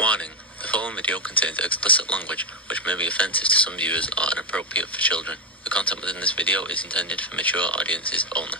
Warning: the following video contains explicit language, which may be offensive to some viewers or inappropriate for children. The content within this video is intended for mature audiences only.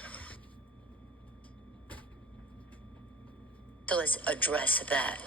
So let's address that.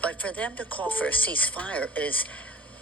But for them to call for a ceasefire is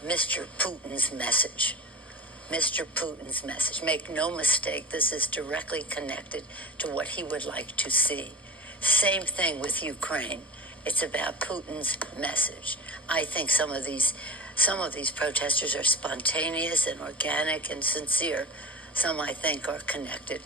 Mr. Putin's message. Mr. Putin's message. Make no mistake, this is directly connected to what he would like to see. Same thing with Ukraine. It's about Putin's message. I think some of these protesters are spontaneous and organic and sincere. Some, I think, are connected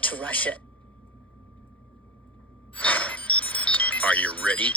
to Russia. Are you ready?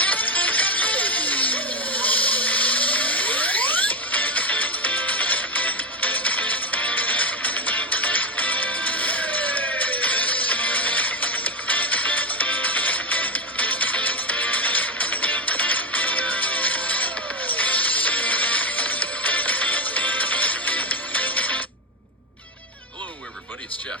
It's Jeff.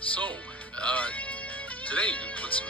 So, today we put some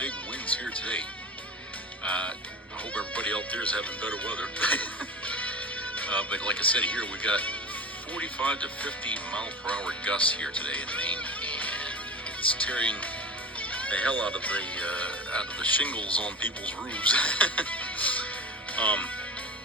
big wins here today. I hope everybody out there is having better weather. But like I said, here we got 45 to 50 mile per hour gusts here today in Maine, and it's tearing the hell out of the shingles on people's roofs.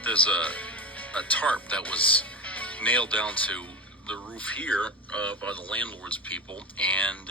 There's a tarp that was nailed down to the roof here by the landlord's people, and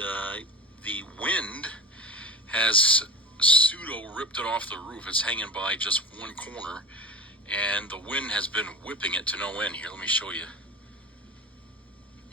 the wind has pseudo ripped it off the roof. It's hanging by just one corner, and the wind has been whipping it to no end. Here, let me show you.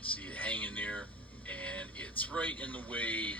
See it hanging there, and it's right in the way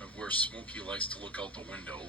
of where Smokey likes to look out the window.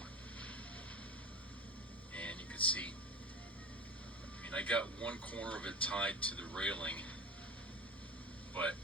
And you can see, I got one corner of it tied to the railing, but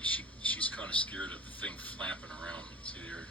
she's kind of scared of the thing flapping around. See there?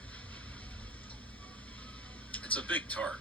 It's a big tarp.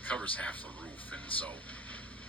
It covers half the roof, and so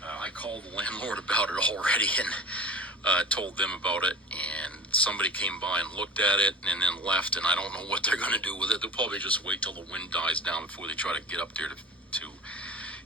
I called the landlord about it already and told them about it, and somebody came by and looked at it and then left, and I don't know what they're going to do with it. They'll probably just wait till the wind dies down before they try to get up there to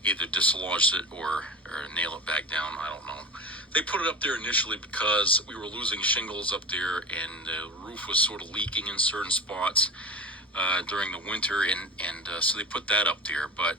either dislodge it or nail it back down. I don't know. They put it up there initially because we were losing shingles up there, and the roof was sort of leaking in certain spots during the winter, and so they put that up there. But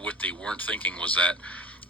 what they weren't thinking was that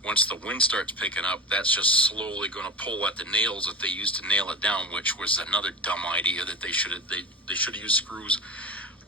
once the wind starts picking up, that's just slowly going to pull at the nails that they used to nail it down, which was another dumb idea that they should have used screws.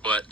But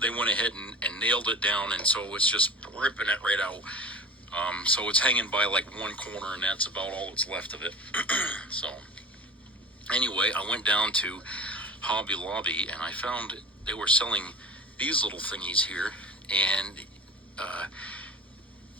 they went ahead and nailed it down, and so it's just ripping it right out. So it's hanging by like one corner, and that's about all that's left of it. So anyway, I went down to Hobby Lobby, and I found they were selling these little thingies here, and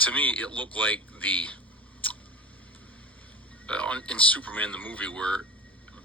to me it looked like in Superman the movie, where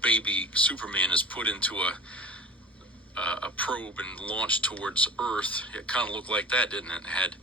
baby Superman is put into a probe and launched towards Earth. It kind of looked like that, didn't it? It had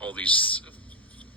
all these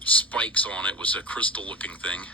spikes on it. It was a crystal-looking thing,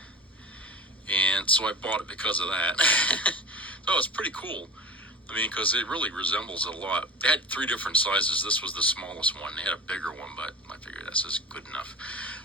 and so I bought it because of that. So it's pretty cool. Because it really resembles it a lot. They had 3 different sizes. This was the smallest one. They had a bigger one, but I figured that's just good enough.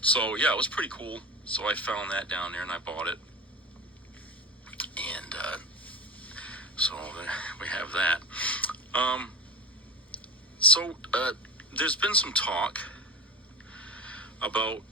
So yeah, it was pretty cool. So I found that down there, and I bought it. And so we have that. There's been some talk about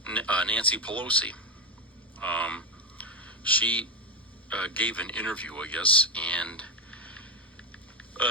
Nancy Pelosi. She gave an interview, I guess, and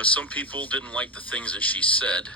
some people didn't like the things that she said,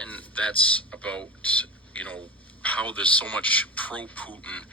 and that's about, how there's so much pro-Putin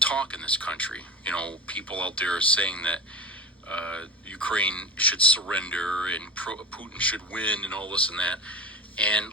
talk in this country. People out there are saying that Ukraine should surrender and Putin should win and all this and that. And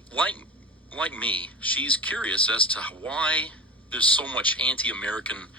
like me, she's curious as to why there's so much anti-American,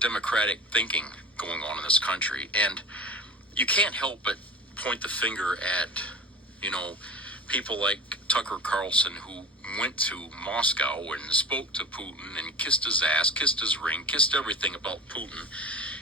democratic thinking going on in this country. And you can't help but point the finger at, people like Tucker Carlson, who went to Moscow and spoke to Putin and kissed his ass, kissed his ring, kissed everything about Putin.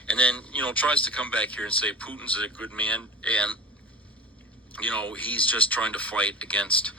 And then, tries to come back here and say Putin's a good man. And, he's just trying to fight against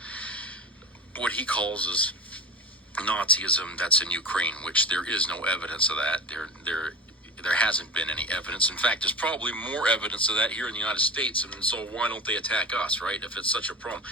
what he calls as Nazism that's in Ukraine, which there is no evidence of that. There hasn't been any evidence. In fact, there's probably more evidence of that here in the United States, and so why don't they attack us, right, if it's such a problem?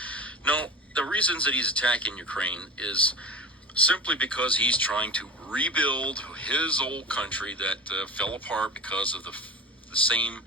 No, the reasons that he's attacking Ukraine is simply because he's trying to rebuild his old country that fell apart because of the same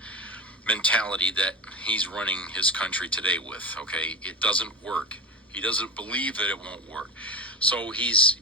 mentality that he's running his country today with, okay? It doesn't work. He doesn't believe that it won't work. So he's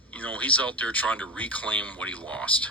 out there trying to reclaim what he lost.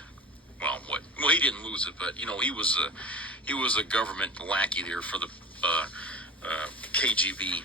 Well, he didn't lose it, but he was a government lackey there for the KGB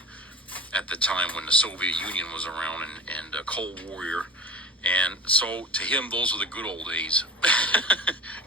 at the time when the Soviet Union was around and a Cold Warrior, and so to him those were the good old days,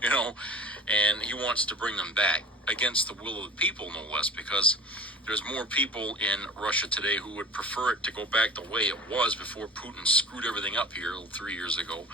and he wants to bring them back against the will of the people, no less, because there's more people in Russia today who would prefer it to go back the way it was before Putin screwed everything up here 3 years ago.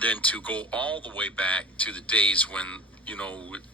Than to go all the way back to the days when,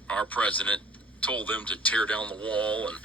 our president told them to tear down the wall and,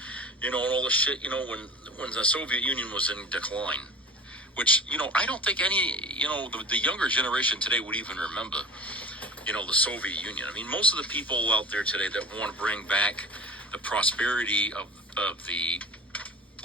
and all this shit, when the Soviet Union was in decline, which, I don't think any, the younger generation today would even remember, the Soviet Union. I mean, most of the people out there today that want to bring back the prosperity of the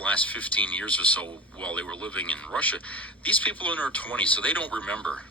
last 15 years or so while they were living in Russia, these people are in their 20s, so they don't remember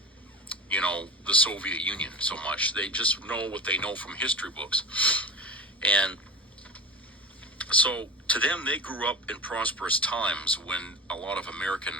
the Soviet Union so much. They just know what they know from history books. And so to them, they grew up in prosperous times when a lot of American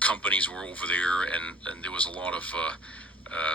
companies were over there, and there was a lot of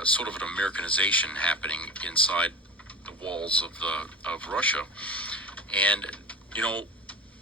sort of an Americanization happening inside the walls of Russia. And,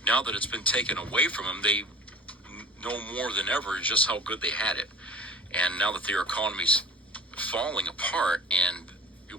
now that it's been taken away from them, they know more than ever just how good they had it. And now that their economy's falling apart and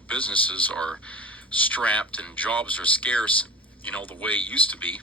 businesses are strapped and jobs are scarce, the way it used to be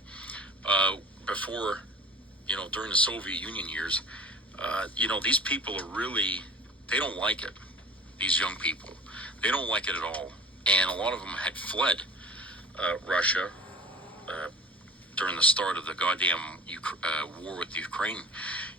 before, during the Soviet Union years, these people are really, they don't like it. These young people, they don't like it at all. And a lot of them had fled Russia during the start of the goddamn war with Ukraine.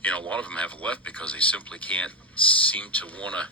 A lot of them have left because they simply can't seem to want to,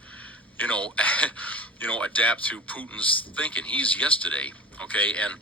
adapt to Putin's thinking. He's yesterday, okay? And,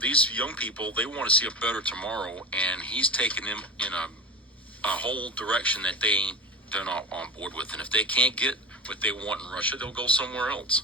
these young people, they want to see a better tomorrow, and he's taking them in a whole direction that they're not on board with. And if they can't get what they want in Russia, they'll go somewhere else.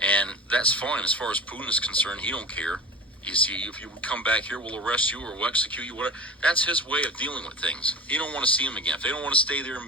And that's fine. As far as Putin is concerned, he don't care. You see, if you come back here, we'll arrest you or we'll execute you, whatever. That's his way of dealing with things. He don't want to see them again. If they don't want to stay there,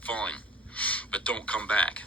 fine. But don't come back,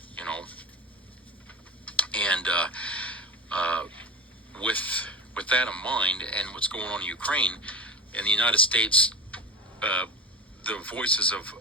And with that in mind and what's going on in Ukraine, in the United States, the voices of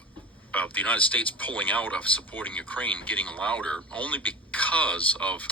the United States pulling out of supporting Ukraine getting louder only because of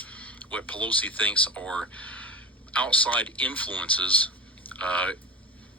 what Pelosi thinks are outside influences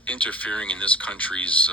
interfering in this country's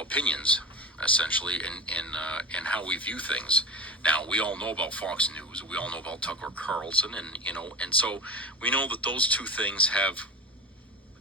opinions, essentially, and how we view things. Now, we all know about Fox News, we all know about Tucker Carlson, and so we know that those two things have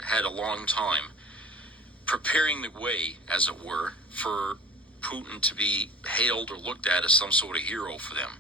had a long time preparing the way, as it were, for Putin to be hailed or looked at as some sort of hero for them.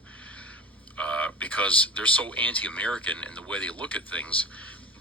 Because they're so anti-American in the way they look at things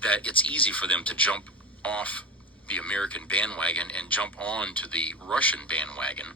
that it's easy for them to jump off the American bandwagon and jump on to the Russian bandwagon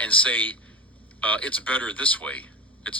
and say it's better this way.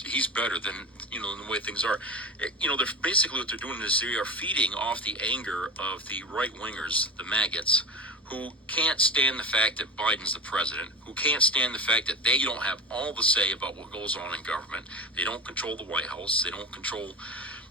He's better than the way things are. They're basically what they're doing is they are feeding off the anger of the right wingers, the maggots, who can't stand the fact that Biden's the president, who can't stand the fact that they don't have all the say about what goes on in government. They don't control the White House. They don't control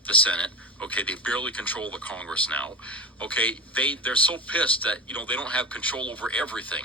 the Senate. Okay, they barely control the Congress now. Okay, they're so pissed that, you know, they don't have control over everything.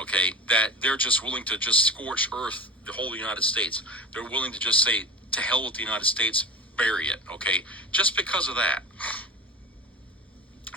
Okay, that they're just willing to just scorch earth the whole United States. They're willing to just say, to hell with the United States, bury it. Okay, just because of that.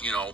You know,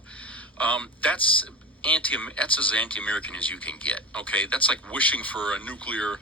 that's as anti-American as you can get. Okay, that's like wishing for a nuclear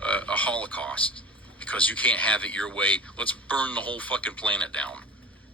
a Holocaust because you can't have it your way. Let's burn the whole fucking planet down.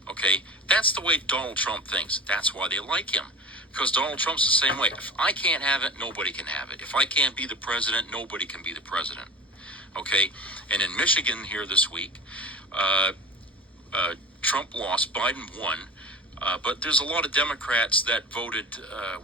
Okay, that's the way Donald Trump thinks. That's why they like him, because Donald Trump's the same way. If I can't have it, nobody can have it. If I can't be the president, nobody can be the president. Okay, and in Michigan here this week, Trump lost, Biden won. But there's a lot of Democrats that voted,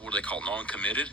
what do they call, non-committed?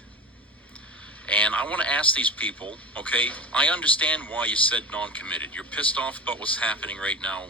And I want to ask these people, okay, I understand why you said non-committed. You're pissed off about what's happening right now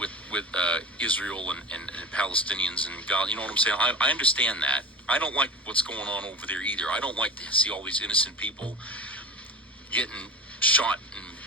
with Israel and Palestinians and God. You know what I'm saying? I understand that. I don't like what's going on over there either. I don't like to see all these innocent people getting shot and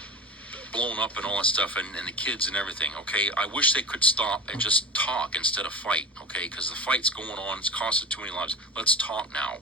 blown up and all that stuff, and the kids and everything, okay? I wish they could stop and just talk instead of fight, okay? Because the fight's going on, it's costing too many lives. Let's talk now.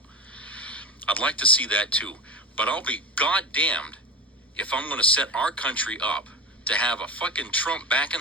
I'd like to see that too, but I'll be goddamned if I'm going to set our country up to have a fucking Trump back in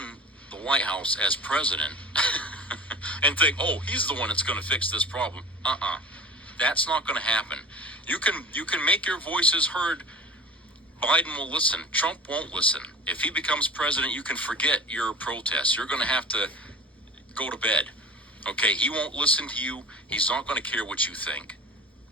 the White House as president and think, oh, he's the one that's going to fix this problem. That's not going to happen. You can make your voices heard. Biden will listen. Trump won't listen. If he becomes president, you can forget your protests. You're going to have to go to bed. Okay? He won't listen to you. He's not going to care what you think.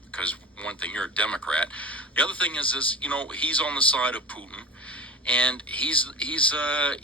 Because one thing, you're a Democrat. The other thing is, you know, he's on the side of Putin. And he's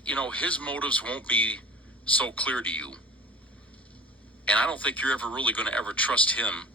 you know, his motives won't be so clear to you. And I don't think you're ever really going to ever trust him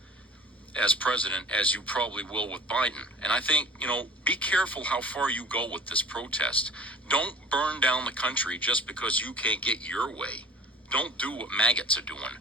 as president as you probably will with Biden. And I think, you know, be careful how far you go with this protest. Don't burn down the country just because you can't get your way. Don't do what maggots are doing.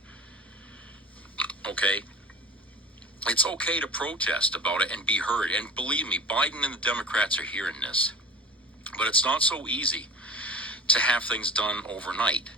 Okay? It's okay to protest about it and be heard. And believe me, Biden and the Democrats are hearing this. But it's not so easy to have things done overnight.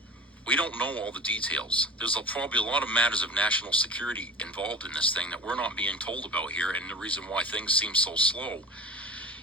We don't know all the details. There's probably a lot of matters of national security involved in this thing that we're not being told about here, and the reason why things seem so slow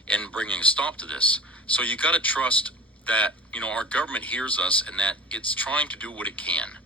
in bringing a stop to this. So you got to trust that, you know, our government hears us and that it's trying to do what it can.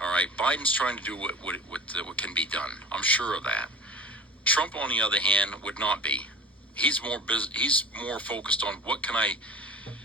All right, Biden's trying to do what can be done. I'm sure of that. Trump, on the other hand, would not be. He's more focused on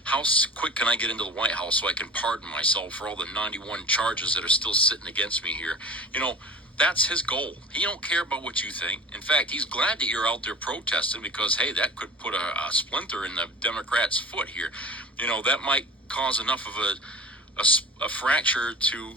how quick can I get into the White House so I can pardon myself for all the 91 charges that are still sitting against me here. You know, that's his goal. He don't care about what you think. In fact, he's glad that you're out there protesting because, hey, that could put a splinter in the Democrats' foot here. You know, that might cause enough of a fracture to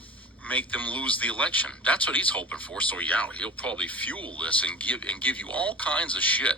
make them lose the election. That's what he's hoping for. So, yeah, he'll probably fuel this and give you all kinds of shit,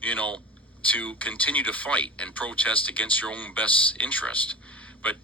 you know, to continue to fight and protest against your own best interest. But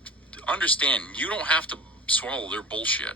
understand, you don't have to swallow their bullshit.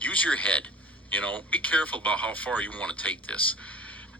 Use your head, you know. Be careful about how far you want to take this.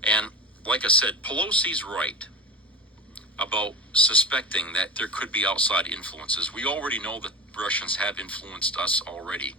And like I said, Pelosi's right about suspecting that there could be outside influences. We already know that Russians have influenced us already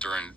during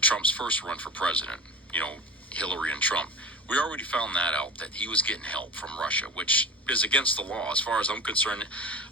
Trump's first run for president, you know, Hillary and Trump. We already found that out, that he was getting help from Russia, which is against the law as far as I'm concerned.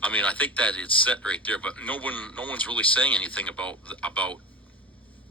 I mean, I think that it's set right there, but no one's really saying anything about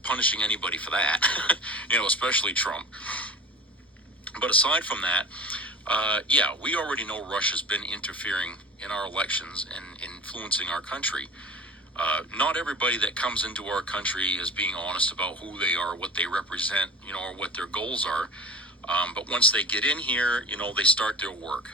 punishing anybody for that, you know, especially Trump. But aside from that, yeah, we already know Russia's been interfering in our elections and influencing our country. Not everybody that comes into our country is being honest about who they are, what they represent, you know, or what their goals are. But once they get in here, you know, they start their work.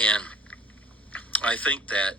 And I think that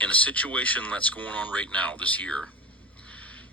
in a situation that's going on right now this year,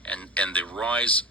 and the rise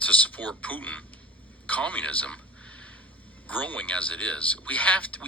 to support Putin, communism, growing as it is, we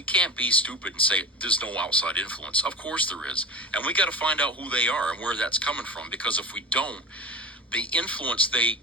can't be stupid and say there's no outside influence. Of course there is. And we got to find out who they are and where that's coming from, because if we don't, the influence they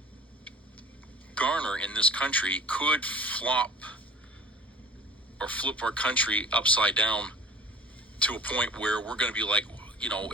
Garner in this country could flip our country upside down to a point where we're going to be like,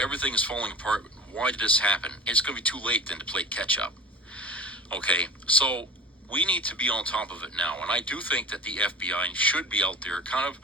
everything is falling apart. Why did this happen? It's going to be too late then to play catch up. Okay, so we need to be on top of it now. And I do think that the FBI should be out there kind of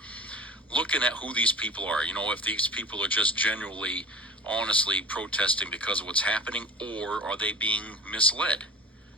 looking at who these people are. If these people are just genuinely, honestly protesting because of what's happening, or are they being misled?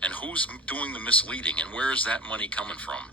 And who's doing the misleading, and where is that money coming from?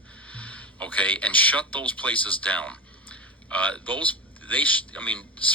Okay, and shut those places down.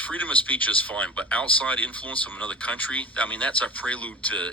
Freedom of speech is fine, but outside influence from another country, that's a prelude to,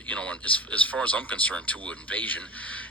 as far as I'm concerned, to an invasion.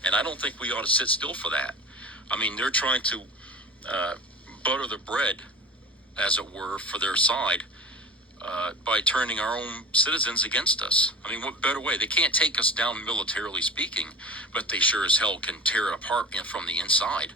And I don't think we ought to sit still for that. They're trying to butter the bread, as it were, for their side by turning our own citizens against us. What better way? They can't take us down militarily speaking, but they sure as hell can tear it apart from the inside.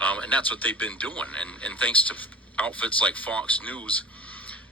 And that's what they've been doing. And thanks to outfits like Fox News,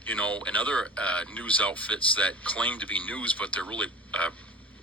and other news outfits that claim to be news, but they're really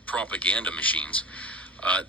propaganda machines.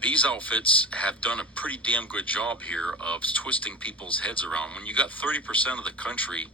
These outfits have done a pretty damn good job here of twisting people's heads around. When you got 30% of the country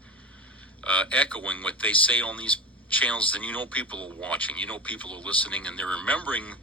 echoing what they say on these channels, then people are watching, people are listening, and they're remembering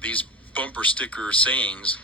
these bumper sticker sayings,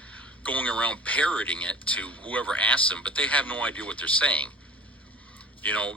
going around parroting it to whoever asks them, but they have no idea what they're saying.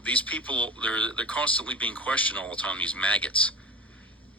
These people, they're constantly being questioned all the time, these maggots,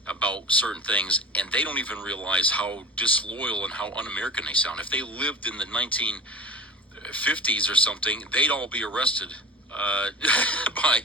about certain things, and they don't even realize how disloyal and how un-American they sound. If they lived in the 1950s or something, they'd all be arrested by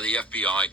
the FBI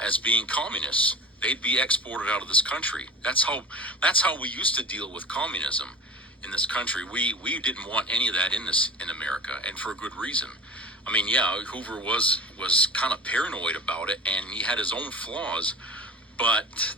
as being communists. They'd be exported out of this country. That's how we used to deal with communism in this country. We didn't want any of that in America, and for a good reason. Hoover was kind of paranoid about it, and he had his own flaws, but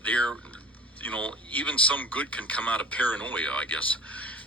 even some good can come out of paranoia, I guess.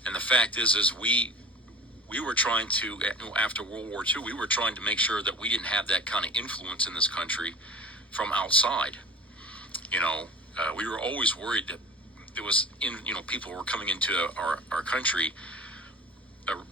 And the fact is we were trying to, after World War II, we were trying to make sure that we didn't have that kind of influence in this country from outside. We were always worried that there was, people were coming into our country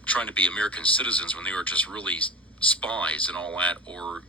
trying to be American citizens when they were just really spies and all that, or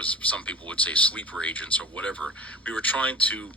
as some people would say, sleeper agents or whatever. We were trying to,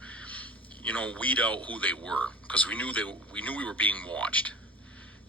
weed out who they were, because we knew we were being watched.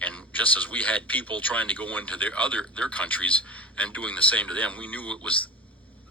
And just as we had people trying to go into their countries and doing the same to them, we knew it was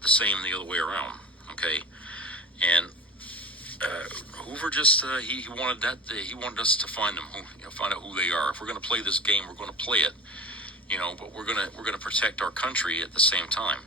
the same the other way around. Okay, and Hoover just he wanted us to find them, find out who they are. If we're going to play this game, we're going to play it, but we're going to protect our country at the same time.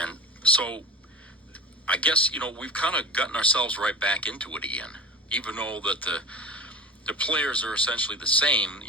And so, I guess we've kind of gotten ourselves right back into it again, even though that the players are essentially the same.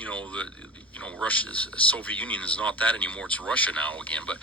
Russia's Soviet Union is not that anymore. It's Russia now again, but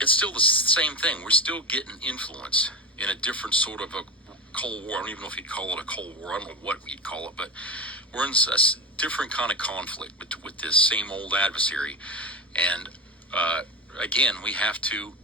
it's still the same thing. We're still getting influence in a different sort of a Cold War. I don't even know if you'd call it a Cold War. I don't know what we'd call it, but we're in a different kind of conflict with this same old adversary. And again, we have to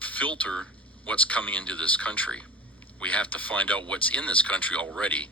filter what's coming into this country. We have to find out what's in this country already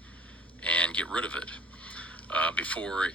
and get rid of it before it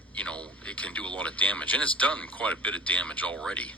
can do a lot of damage. And it's done quite a bit of damage already.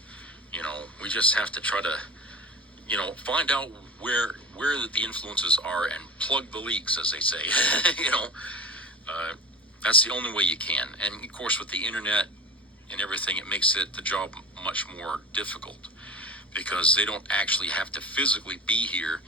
We just have to try to find out where the influences are and plug the leaks, as they say. That's the only way you can. And of course, with the internet and everything, it makes the job much more difficult, because they don't actually have to physically be here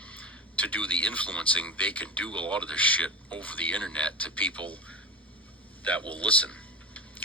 to do the influencing. They can do a lot of this shit over the internet to people that will listen.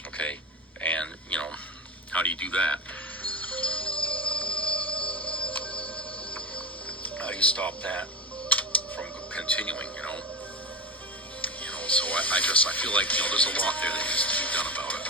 Okay, and how do you do that? How do you stop that from continuing? So I feel like there's a lot there that needs to be done about it.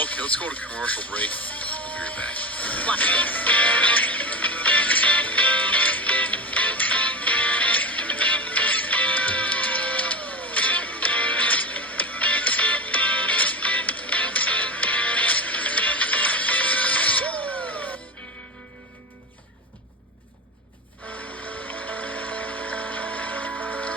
Okay, let's go to commercial break. We'll be right back. Watch this.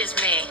is me.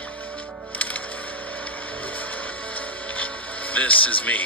This is me.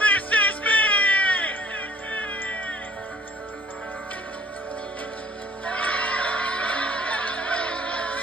This is me!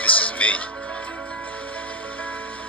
This is me.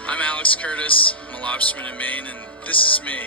I'm Alex Curtis. I'm a lobsterman in Maine, and this is me.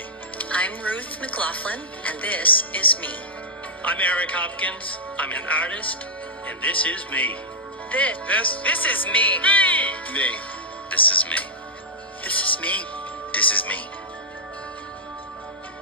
I'm Ruth McLaughlin, and this is me. I'm Eric Hopkins. I'm an artist, and this is me. This is me. Me. This is me. This is me. This is me.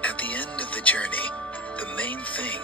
At the end of the journey, the main thing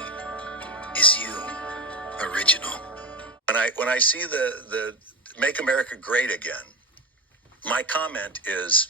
is you. Original. When I see the Make America Great Again, my comment is,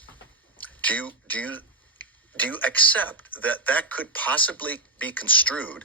do you accept that could possibly be construed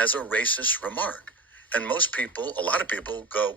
as a racist remark? And most people, a lot of people go,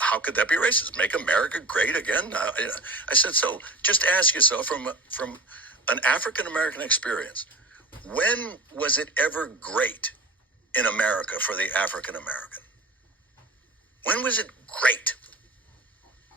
how could that be racist? Make America great again? I said, so just ask yourself from an African-American experience, when was it ever great in America for the African-American? When was it great?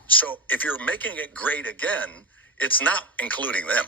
So if you're making it great again, it's not including them.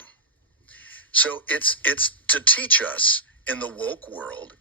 So it's to teach us in the woke world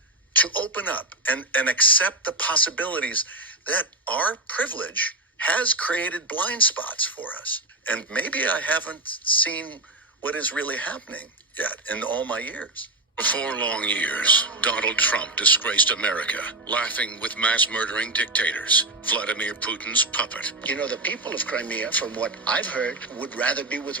to open up and accept the possibilities that our privilege has created blind spots for us. And maybe I haven't seen what is really happening yet in all my years. For 4 long years, Donald Trump disgraced America, laughing with mass-murdering dictators, Vladimir Putin's puppet. You know, the people of Crimea, from what I've heard, would rather be with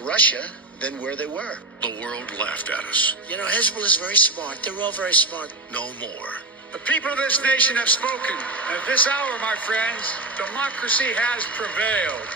Russia than where they were. The world laughed at us. You know, Hezbollah is very smart. They're all very smart. No more. The people of this nation have spoken. At this hour, my friends, democracy has prevailed.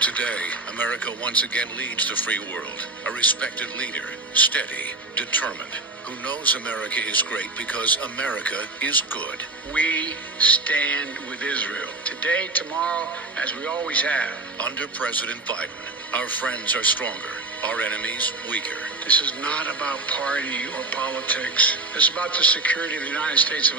Today, America once again leads the free world. A respected leader, steady, determined, who knows America is great because America is good. We stand with Israel. Today, tomorrow, as we always have. Under President Biden, our friends are stronger, our enemies weaker. This is not about party or politics. It's about the security of the United States of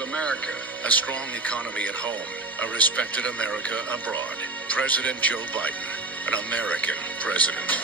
America. A strong economy at home, a respected America abroad. President Joe Biden, an American president.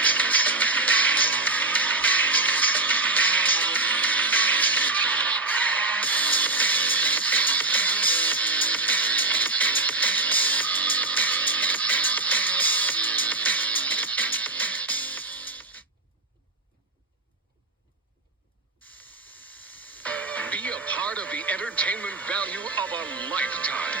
Be a part of the entertainment value of a lifetime.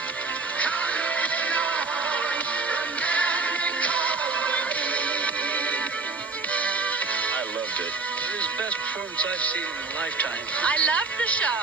I loved it. It was the best performance I've seen in a lifetime. I loved the show.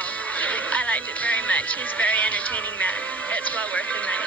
I liked it very much. He's a very entertaining man. It's well worth the money.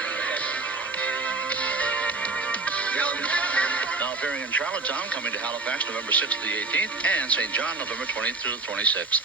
Now appearing in Charlottetown, coming to Halifax November 6th to the 18th, and St. John November 20th through the 26th.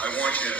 I want you to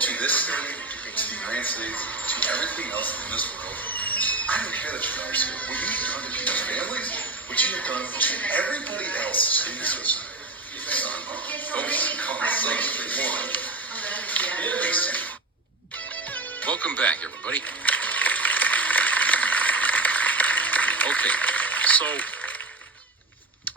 to this state, to the United States, to everything else in this world. I don't care that you're not here. What you've done to people's families, what you have done to everybody else in this society. Son, Welcome back, everybody. Okay, so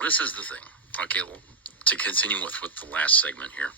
this is the thing. Okay, well, to continue with the last segment here.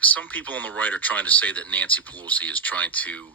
Some people on the right are trying to say that Nancy Pelosi is trying to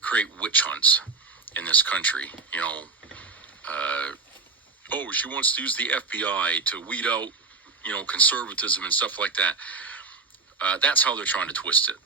create witch hunts in this country. You know, she wants to use the FBI to weed out, you know, conservatism and stuff like that. That's how they're trying to twist it.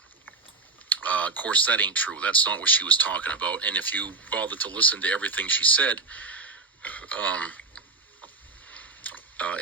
Of course, that ain't true. That's not what she was talking about. And if you bother to listen to everything she said,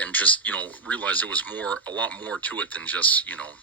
and just, you know, realize there was a lot more to it than just, you know,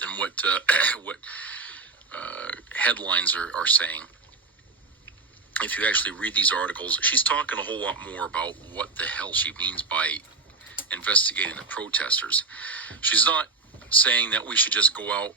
than what headlines are saying. If you actually read these articles, she's talking a whole lot more about what the hell she means by investigating the protesters. She's not saying that we should just go out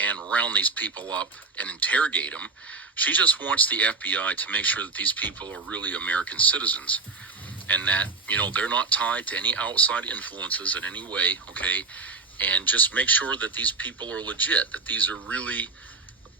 and round these people up and interrogate them. She just wants the FBI to make sure that these people are really American citizens and that, you know, they're not tied to any outside influences in any way, okay? And just make sure that these people are legit, that these are really,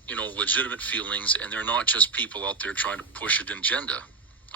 you know, legitimate feelings, and they're not just people out there trying to push an agenda,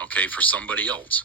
okay, for somebody else.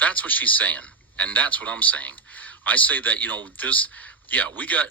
That's what she's saying, and that's what I'm saying. I say that, you know, we got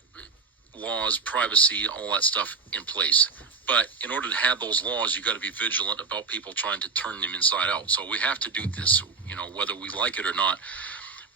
laws, privacy, all that stuff in place, but in order to have those laws, you got to be vigilant about people trying to turn them inside out. So we have to do this, you know, whether we like it or not.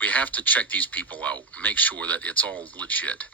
We have to check these people out, make sure that it's all legit.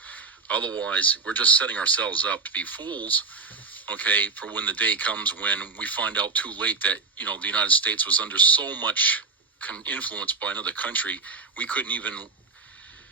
Otherwise, we're just setting ourselves up to be fools, okay, for when the day comes when we find out too late that, you know, the United States was under so much influence by another country, we couldn't even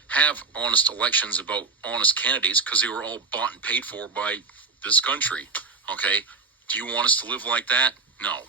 have honest elections about honest candidates because they were all bought and paid for by this country, okay? Do you want us to live like that? No.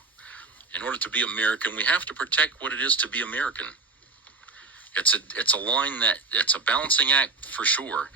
In order to be American, we have to protect what it is to be American. It's a line that, it's a balancing act for sure,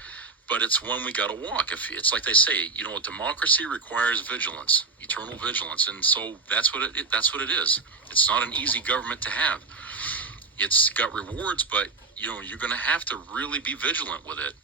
but it's one we got to walk. If it's like they say, you know, democracy requires vigilance, eternal vigilance, and so that's what it is. It's not an easy government to have. It's got rewards, but you know, you're going to have to really be vigilant with it.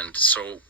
And so,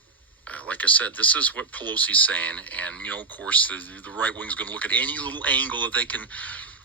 like I said, this is what Pelosi's saying, and you know, of course, the right wing's going to look at any little angle that they can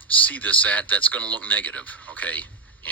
see this at that's going to look negative, okay?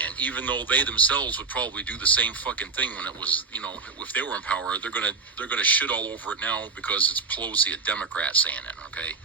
And even though they themselves would probably do the same fucking thing when it was, you know, if they were in power, they're gonna shit all over it now because it's Pelosi, a Democrat, saying it. Okay.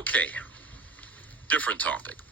Okay. Different topic.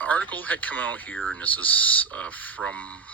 Article had come out here, and this is from,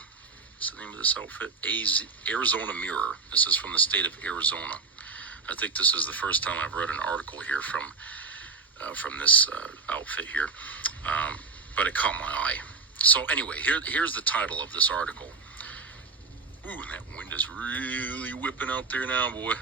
what's the name of this outfit? Arizona Mirror. This is from the state of Arizona. I think this is the first time I've read an article here from this outfit here, but it caught my eye. So anyway, here's the title of this article. Ooh, that wind is really whipping out there now, boy.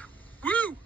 Woo!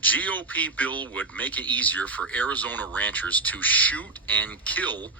GOP bill would make it easier for Arizona ranchers to shoot and kill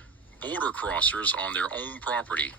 border crossers on their own property.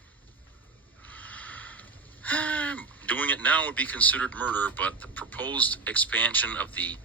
Doing it now would be considered murder, but the proposed expansion of the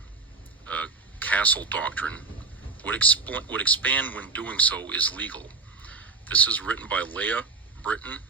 Castle Doctrine would expand when doing so is legal. This is written by Leah Britton,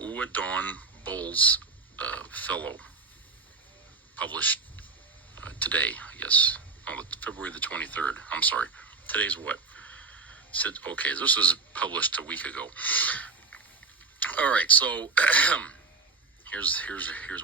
Ua Dawn Bowles Fellow, published today, I guess, on February the 23rd. I'm sorry. Today's what? Okay, this was published a week ago. All right, so here's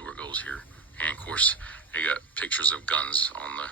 where it goes here. And of course, you got pictures of guns on the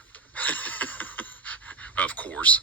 of course.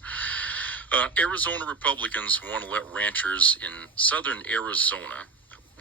Arizona Republicans want to let ranchers in southern Arizona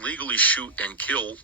legally shoot and kill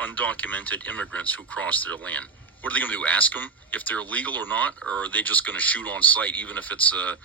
undocumented immigrants who cross their land. What are they going to do, ask them if they're legal or not? Or are they just going to shoot on sight even if it's an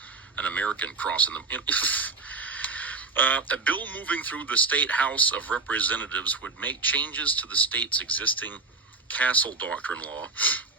American crossing them? A bill moving through the State House of Representatives would make changes to the state's existing Castle Doctrine law,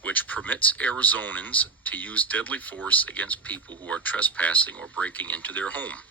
which permits Arizonans to use deadly force against people who are trespassing or breaking into their home.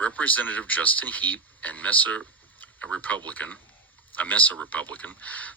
Representative Justin Heap, and Mesa Republican,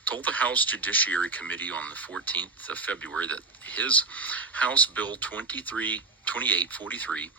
told the House Judiciary Committee on the 14th of February that his House Bill 2843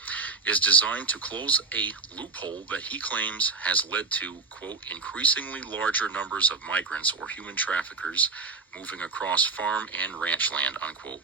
is designed to close a loophole that he claims has led to, quote, increasingly larger numbers of migrants or human traffickers moving across farm and ranch land, unquote.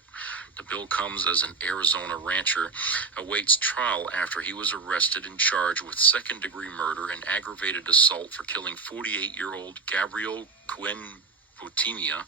The bill comes as an Arizona rancher awaits trial after he was arrested and charged with second-degree murder and aggravated assault for killing 48-year-old Gabriel Cuen-Botimia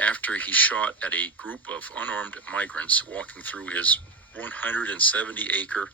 after he shot at a group of unarmed migrants walking through his 170-acre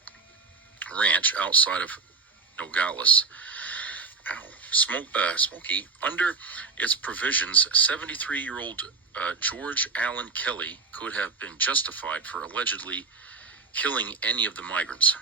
ranch outside of Nogales. Smoky. Under its provisions, 73-year-old George Allen Kelly could have been justified for allegedly killing any of the migrants.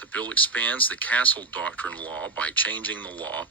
The bill expands the Castle Doctrine law by changing the law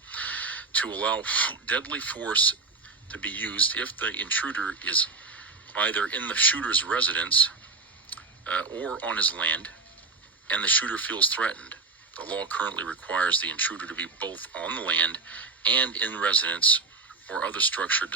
to allow deadly force to be used if the intruder is either in the shooter's residence or on his land and the shooter feels threatened. The law currently requires the intruder to be both on the land and in residence or other structure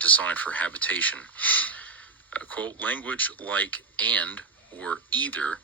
designed for habitation. Quote, language like and or either,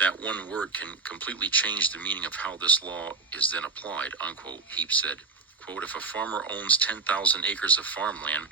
that one word can completely change the meaning of how this law is then applied, unquote, Heap said. Quote, if a farmer owns 10,000 acres of farmland,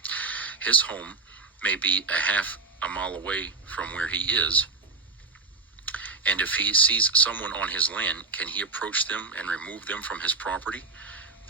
his home may be a half a mile away from where he is, and if he sees someone on his land, can he approach them and remove them from his property?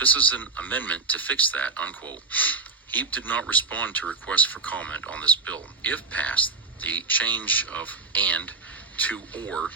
This is an amendment to fix that, unquote. Heap did not respond to requests for comment on this bill. If passed, the change of and to or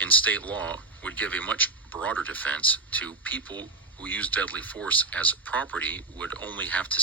in state law would give a much broader defense to people who use deadly force as property would only have to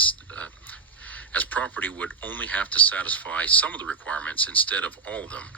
satisfy some of the requirements instead of all of them,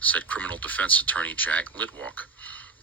said criminal defense attorney Jack Litwalk.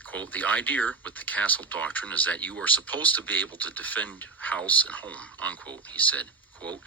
Quote, the idea with the Castle Doctrine is that you are supposed to be able to defend house and home, unquote, he said. Quote,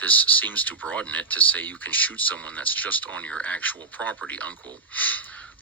this seems to broaden it to say you can shoot someone that's just on your actual property, unquote.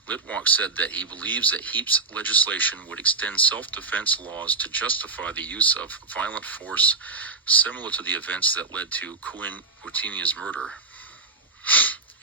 Litwalk said that he believes that Heap's legislation would extend self-defense laws to justify the use of violent force similar to the events that led to Cuen-Botimia's murder.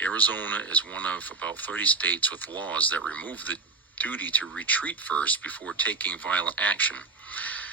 Arizona is one of about 30 states with laws that remove the duty to retreat first before taking violent action,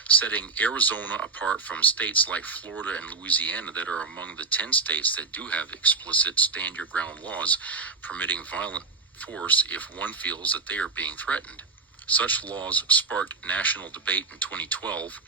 setting Arizona apart from states like Florida and Louisiana that are among the 10 states that do have explicit stand-your-ground laws permitting violent force if one feels that they are being threatened. Such laws sparked national debate in 2012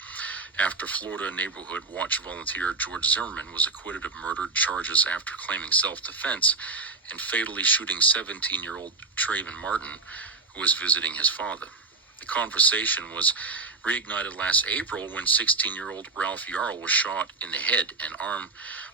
after Florida neighborhood watch volunteer George Zimmerman was acquitted of murder charges after claiming self-defense and fatally shooting 17-year-old Trayvon Martin, who was visiting his father. The conversation was reignited last April when 16-year-old Ralph Yarl was shot in the head and arm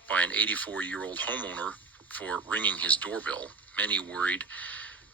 by an 84-year-old homeowner for ringing his doorbell. Many worried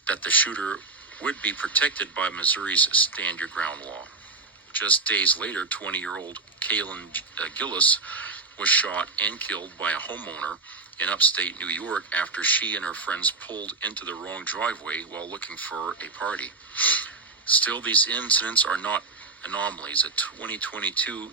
that the shooter would be protected by Missouri's Stand Your Ground law. Just days later, 20-year-old Kaylin Gillis was shot and killed by a homeowner in upstate New York after she and her friends pulled into the wrong driveway while looking for a party. Still, these incidents are not anomalies. A 2022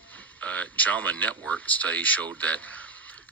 JAMA network study showed that,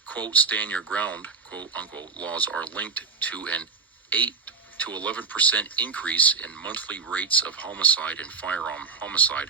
quote, stand your ground, quote, unquote, laws are linked to an 8 to 11% increase in monthly rates of homicide and firearm homicide,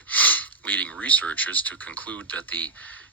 leading researchers to conclude that the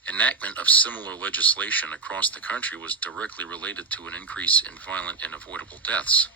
enactment of similar legislation across the country was directly related to an increase in violent and avoidable deaths.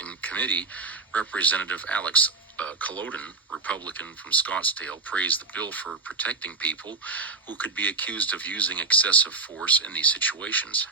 In committee, Representative Alex Culloden, Republican from Scottsdale, praised the bill for protecting people who could be accused of using excessive force in these situations.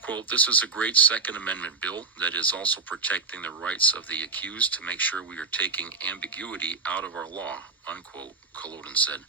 Quote, this is a great Second Amendment bill that is also protecting the rights of the accused to make sure we are taking ambiguity out of our law, unquote, Culloden said.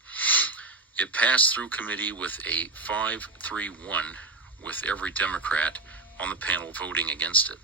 It passed through committee with a 5-3-1, with every Democrat on the panel voting against it.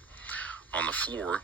On the floor,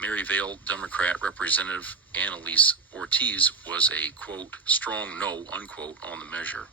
Maryvale Democrat Representative Annalise Ortiz was a, quote, strong no, unquote, on the measure.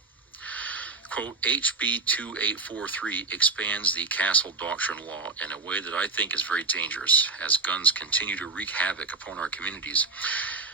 Quote, HB 2843 expands the Castle Doctrine law in a way that I think is very dangerous as guns continue to wreak havoc upon our communities.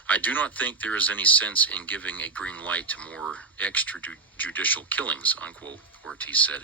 I do not think there is any sense in giving a green light to more extrajudicial killings, unquote, Ortiz said.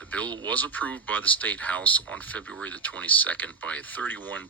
The bill was approved by the State House on February the 22nd by a 31-28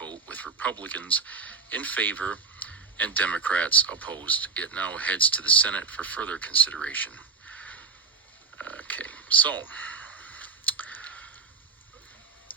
vote with Republicans in favor and Democrats opposed. It now heads to the Senate for further consideration. Okay, so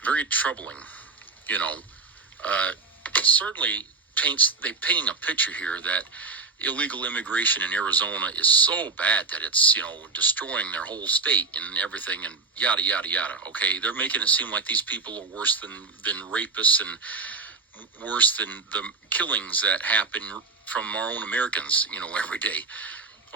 very troubling. You know, certainly painting a picture here that illegal immigration in Arizona is so bad that it's, destroying their whole state and everything and yada, yada, yada. Okay, they're making it seem like these people are worse than rapists and worse than the killings that happen from our own Americans, every day.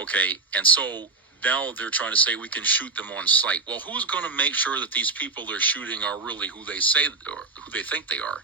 Okay, and so now they're trying to say we can shoot them on sight. Well, who's going to make sure that these people they're shooting are really who they say or who they think they are?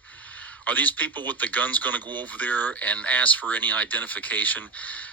Are these people with the guns going to go over there and ask for any identification,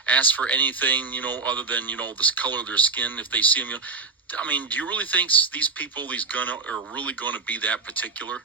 ask for anything, other than, the color of their skin if they see them? I mean, do you really think these people, these gun are really going to be that particular,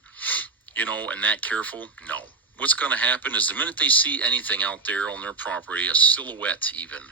and that careful? No. What's going to happen is the minute they see anything out there on their property, a silhouette even,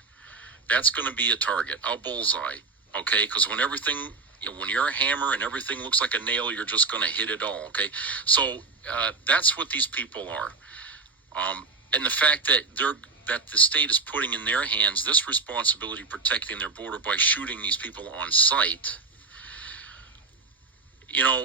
that's going to be a target, a bullseye, okay? Because when everything... when you're a hammer and everything looks like a nail, you're just going to hit it all, okay? So that's what these people are. And the fact that the state is putting in their hands this responsibility protecting their border by shooting these people on sight,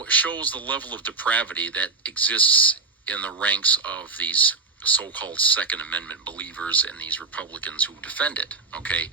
shows the level of depravity that exists in the ranks of these so-called Second Amendment believers and these Republicans who defend it, okay?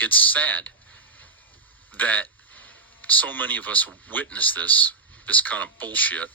It's sad that so many of us witness this kind of bullshit,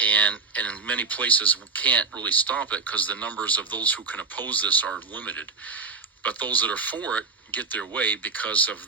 and in many places we can't really stop it because the numbers of those who can oppose this are limited. But those that are for it get their way because of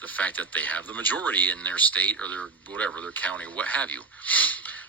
the fact that they have the majority in their state or their county or what have you.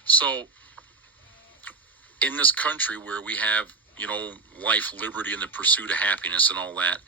So in this country where we have, life, liberty, and the pursuit of happiness and all that,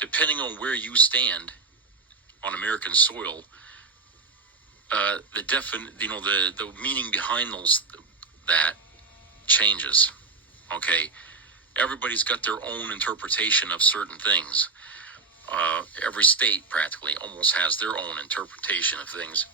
depending on where you stand on American soil, the meaning behind that changes. Okay, everybody's got their own interpretation of certain things. Every state practically almost has their own interpretation of things.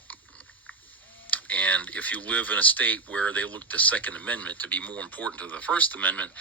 And if you live in a state where they look the Second Amendment to be more important to the First Amendment,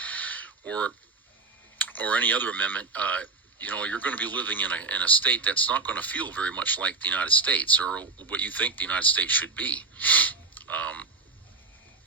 or any other amendment, you're going to be living in a state that's not going to feel very much like the United States or what you think the United States should be.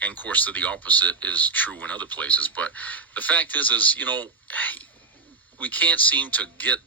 And of course, the opposite is true in other places. But the fact is, we can't seem to get,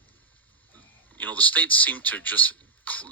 the states seem to just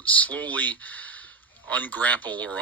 slowly ungrapple or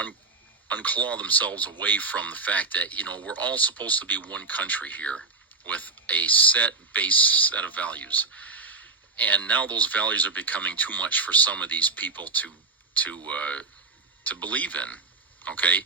unclaw themselves away from the fact that, we're all supposed to be one country here with a base set of values. And now those values are becoming too much for some of these people to believe in, okay?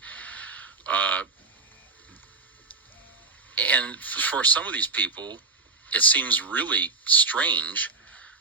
And for some of these people, it seems really strange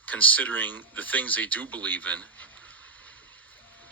considering the things they do believe in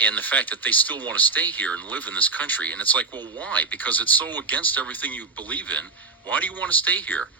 and the fact that they still want to stay here and live in this country. And it's like, well, why? Because it's so against everything you believe in. Why do you want to stay here?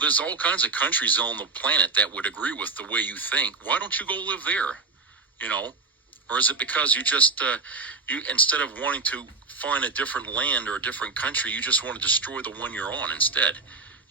There's all kinds of countries on the planet that would agree with the way you think. Why don't you go live there? Or is it because you just, instead of wanting to find a different land or a different country, you just want to destroy the one you're on instead?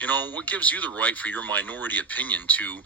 What gives you the right for your minority opinion to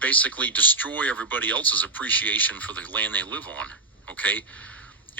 basically destroy everybody else's appreciation for the land they live on? Okay?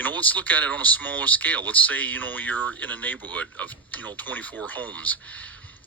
Let's look at it on a smaller scale. Let's say, you're in a neighborhood of, 24 homes.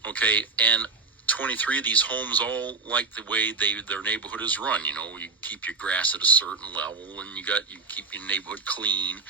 Okay, and 23 of these homes all like the way their neighborhood is run. You keep your grass at a certain level, and you keep your neighborhood clean,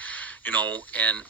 and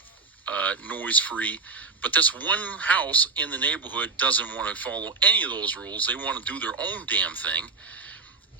noise free. But this one house in the neighborhood doesn't want to follow any of those rules. They want to do their own damn thing,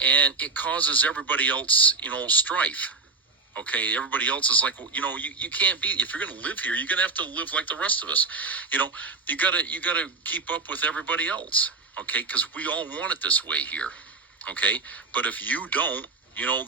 and it causes everybody else, strife. Okay, everybody else is like, well, you can't be, if you're going to live here, you're going to have to live like the rest of us. You gotta keep up with everybody else. Okay, because we all want it this way here. Okay, but if you don't,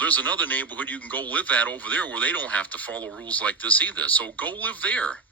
there's another neighborhood you can go live at over there where they don't have to follow rules like this either. So go live there.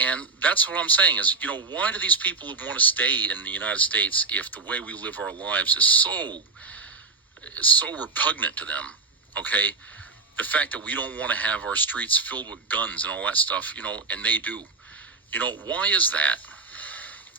And that's what I'm saying is, why do these people want to stay in the United States if the way we live our lives is so repugnant to them? Okay, the fact that we don't want to have our streets filled with guns and all that stuff, and they do. Why is that?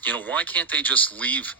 Why can't they just leave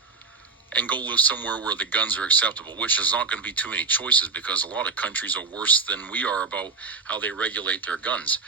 and go live somewhere where the guns are acceptable, which is not going to be too many choices because a lot of countries are worse than we are about how they regulate their guns.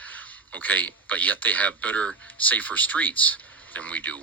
Okay, but yet they have better, safer streets than we do.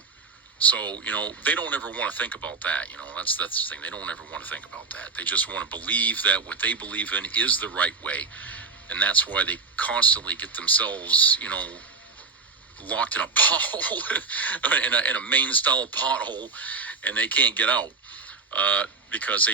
So, they don't ever want to think about that. That's the thing. They don't ever want to think about that. They just want to believe that what they believe in is the right way. And that's why they constantly get themselves, locked in a pothole, in a main-style pothole, and they can't get out. Because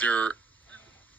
their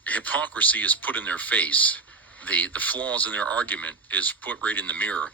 hypocrisy is put in their face. The flaws in their argument is put right in the mirror,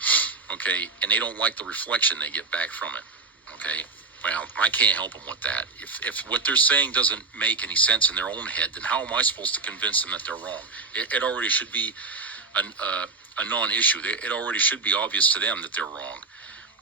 okay? And they don't like the reflection they get back from it, okay? Well, I can't help them with that. If what they're saying doesn't make any sense in their own head, then how am I supposed to convince them that they're wrong? It already should be a non-issue. It already should be obvious to them that they're wrong.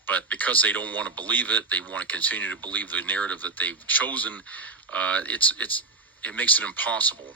But because they don't want to believe it, they want to continue to believe the narrative that they've chosen. It makes it impossible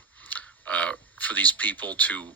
for these people to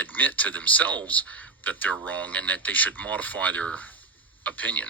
admit to themselves that they're wrong and that they should modify their opinion.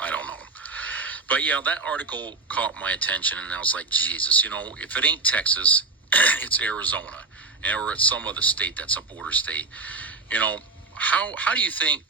I don't know. But yeah, that article caught my attention, and I was like, Jesus, if it ain't Texas, it's Arizona, or it's some other state that's a border state. How do you think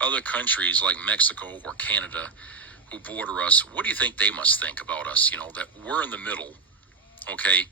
other countries like Mexico or Canada who border us, what do you think they must think about us? That we're in the middle, okay,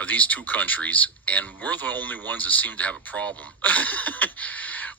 of these two countries, and we're the only ones that seem to have a problem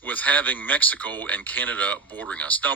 with having Mexico and Canada bordering us. Now,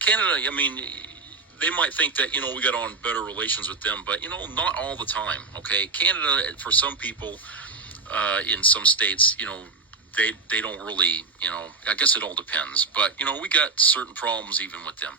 Canada, they might think that, we got on better relations with them, but, not all the time, okay? Canada, for some people in some states, they don't really, I guess it all depends. But, we got certain problems even with them.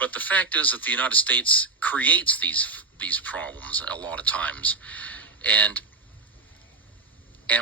But the fact is that the United States creates these problems a lot of times. And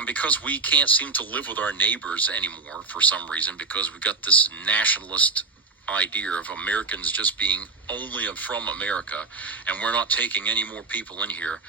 because we can't seem to live with our neighbors anymore for some reason, because we got this nationalist idea of Americans just being only from America, and we're not taking any more people in here,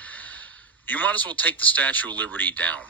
you might as well take the Statue of Liberty down,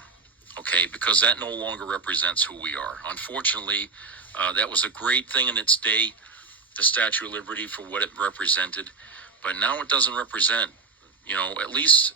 okay, because that no longer represents who we are. Unfortunately, that was a great thing in its day, the Statue of Liberty, for what it represented, but now it doesn't represent, at least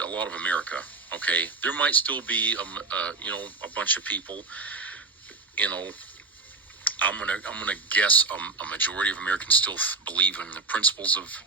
a lot of America, okay? There might still be, a bunch of people, I'm gonna guess a majority of Americans still believe in the principles of,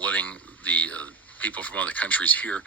letting the people from other countries here,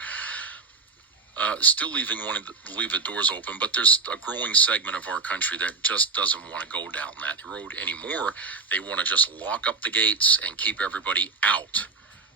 still wanting to leave the doors open. But there's a growing segment of our country that just doesn't want to go down that road anymore. They want to just lock up the gates and keep everybody out.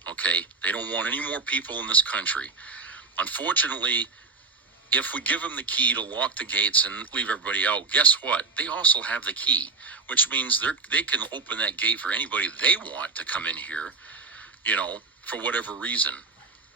Okay, they don't want any more people in this country. Unfortunately, if we give them the key to lock the gates and leave everybody out, guess what? They also have the key, which means they can open that gate for anybody they want to come in here, for whatever reason.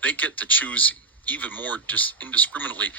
They get to choose even more indiscriminately,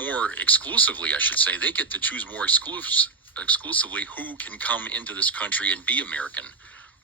more exclusively, I should say. They get to choose more exclusively who can come into this country and be American.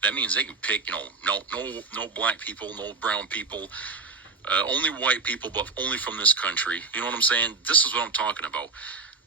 That means they can pick, no black people, no brown people, only white people, but only from this country. You know what I'm saying? This is what I'm talking about.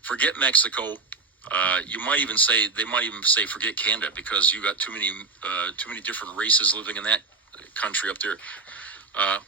Forget Mexico. They might even say forget Canada, because you got too many different races living in that country up there.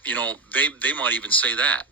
They might even say that.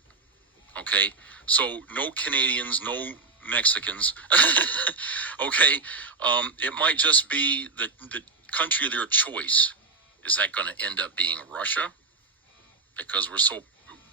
Okay, so no Canadians, no Mexicans. Okay, it might just be the country of their choice. Is that going to end up being Russia? Because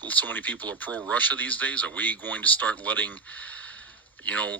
so many people are pro-Russia these days. Are we going to start letting,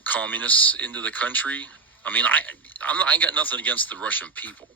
communists into the country? I mean, I got nothing against the Russian people,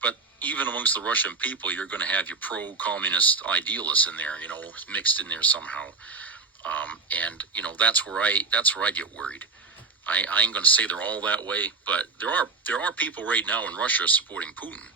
but even amongst the Russian people, you're going to have your pro-communist idealists in there, mixed in there somehow. And that's where I get worried. I ain't going to say they're all that way, but there are people right now in Russia supporting Putin.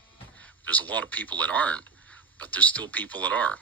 There's a lot of people that aren't, but there's still people that are.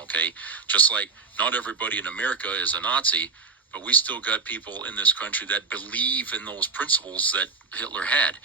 Okay, just like not everybody in America is a Nazi, but we still got people in this country that believe in those principles that Hitler had,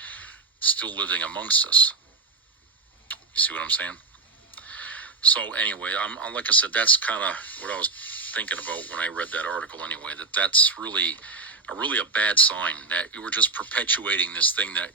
still living amongst us. You see what I'm saying? So anyway, I'm like I said, that's kind of what I was thinking about when I read that article. Anyway, that's really really a bad sign that you were just perpetuating this thing that,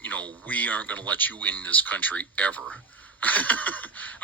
we aren't going to let you in this country ever.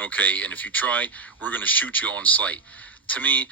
Okay, and if you try, we're going to shoot you on sight. To me,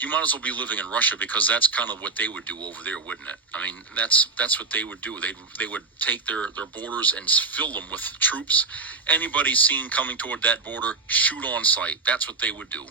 you might as well be living in Russia, because that's kind of what they would do over there, wouldn't it? I mean, that's what they would do. They would take their borders and fill them with troops. Anybody seen coming toward that border, shoot on sight. That's what they would do,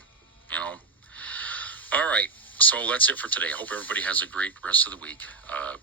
All right, so that's it for today. I hope everybody has a great rest of the week.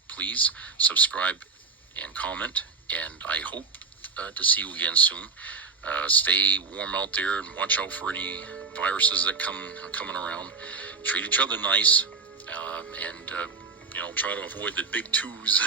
Please subscribe and comment, and I hope to see you again soon. Stay warm out there and watch out for any viruses that are coming around. Treat each other nice, and try to avoid the big twos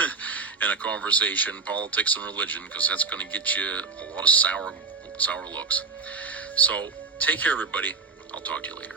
in a conversation, politics and religion, because that's going to get you a lot of sour looks. So take care, everybody. I'll talk to you later.